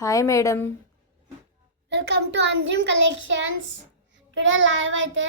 Hi madam. Welcome to Anjim collections. Today live అయితే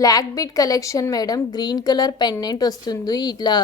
black beat collection madam. Green colour pendant వస్తుంది, ఇట్లా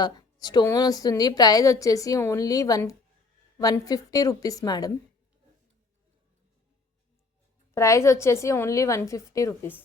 stone వస్తుంది. Price వచ్చేసి only 150 rupees madam. Price వచ్చేసి only 150 rupees.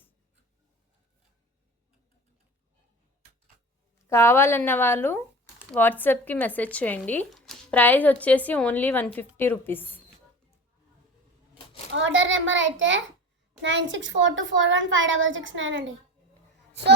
కావాలన్న వాళ్ళు వాట్సాప్కి మెసేజ్ చేయండి. ప్రైస్ వచ్చేసి ఓన్లీ 150 రూపీస్. ఆర్డర్ నెంబర్ అయితే 9642415669 అండి.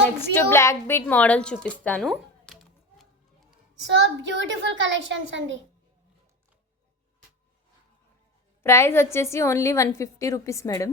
నెక్స్ట్ బ్లాక్ బీట్ మోడల్ చూపిస్తాను. సో బ్యూటిఫుల్ కలెక్షన్స్ అండి. ప్రైస్ వచ్చేసి ఓన్లీ 150 రూపీస్ మేడం.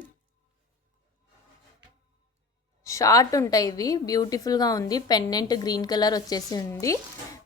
షార్ట్ ఉంటాయి ఇవి, బ్యూటిఫుల్గా ఉంది. పెండెంట్ గ్రీన్ కలర్ వచ్చేసి ఉంది.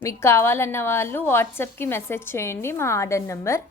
మీకు కావాలన్న వాళ్ళు వాట్సాప్కి మెసేజ్ చేయండి. మా ఆర్డర్ నెంబర్.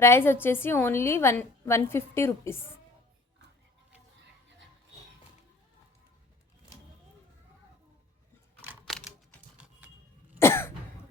ప్రైస్ వచ్చేసి only 150 rupees.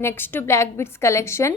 Next black beads collection.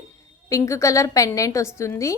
Pink colour pendant వస్తుంది.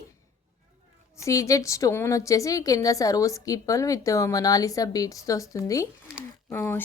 సీజెడ్ స్టోన్ వచ్చేసి కింద సరోస్కి పర్ల్ విత్ మొనాలిసా బీట్స్తో వస్తుంది.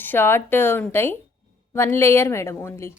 షార్ట్ ఉంటాయి. 1 లేయర్ మేడం ఓన్లీ.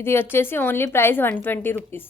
ఇది వచ్చేసి ఓన్లీ ప్రైస్ 120 రూపీస్.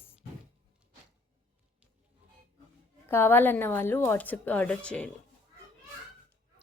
కావాలన్న వాళ్ళు వాట్సాప్ ఆర్డర్ చేయండి.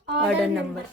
Order number.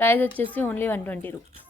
ప్రైస్ వచ్చేసి only 120 rupees.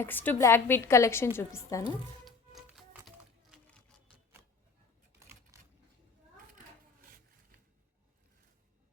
Next black beat collection చూపిస్తాను.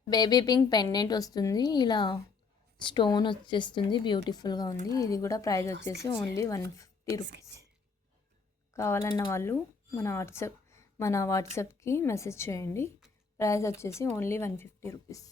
బేబీ పింక్ పెండెంట్ వస్తుంది, ఇలా స్టోన్ వచ్చేస్తుంది, బ్యూటిఫుల్గా ఉంది. ఇది కూడా ప్రైస్ వచ్చేసి ఓన్లీ 150 రూపీస్. కావాలన్న వాళ్ళు మన వాట్సాప్కి మెసేజ్ చేయండి. ప్రైస్ వచ్చేసి only 150 rupees.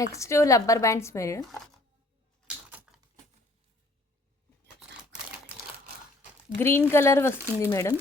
Next rubber bands మీరు గ్రీన్ కలర్ వస్తుంది మేడం.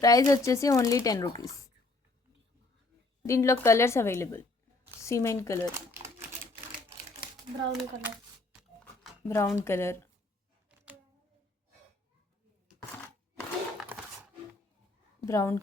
ప్రైస్ వచ్చేసి ఓన్లీ 10 రూపీస్. దీంట్లో colours available. Cement colour, brown colour, brown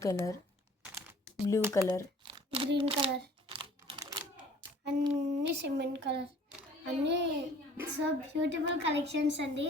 colour, blue colour, green colour, అన్ని సిమెంట్ కలర్, అన్నీ సో బ్యూటిఫుల్ కలెక్షన్స్ అండి.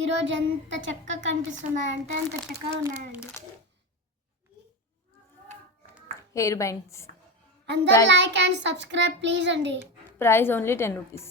ఈరోజు ఎంత చక్కగా కనిపిస్తున్నాయంటే అంత చక్కగా ఉన్నాయండి. Hair bands. అందరూ లైక్ అండ్ సబ్స్క్రైబ్ ప్లీజ్ అండి. Price only 10 rupees.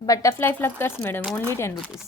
Butterfly flickers madam only 10 rupees.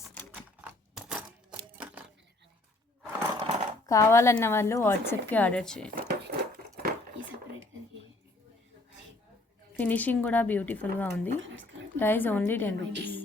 కావాలన్న వాళ్ళు వాట్సాప్కి ఆర్డర్ చేయండి. ఫినిషింగ్ కూడా బ్యూటిఫుల్గా ఉంది. Price only 10 rupees.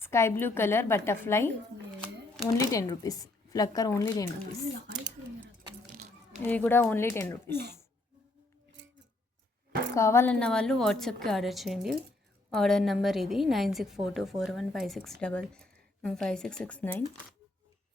Sky blue colour butterfly only 10 rupees. Flicker only 10 rupees. ఇది కూడా ఓన్లీ 10 రూపీస్. కావాలన్న వాళ్ళు వాట్సాప్కి ఆర్డర్ చేయండి. ఆర్డర్ నెంబర్ ఇది 9642415669.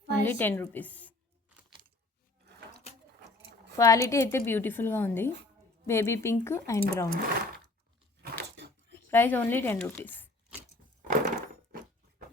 ఓన్లీ 10 రూపీస్. క్వాలిటీ అయితే బ్యూటిఫుల్గా ఉంది. Baby pink and brown. Price only 10 రూపీస్.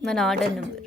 మన ఆర్డర్ నెంబర్.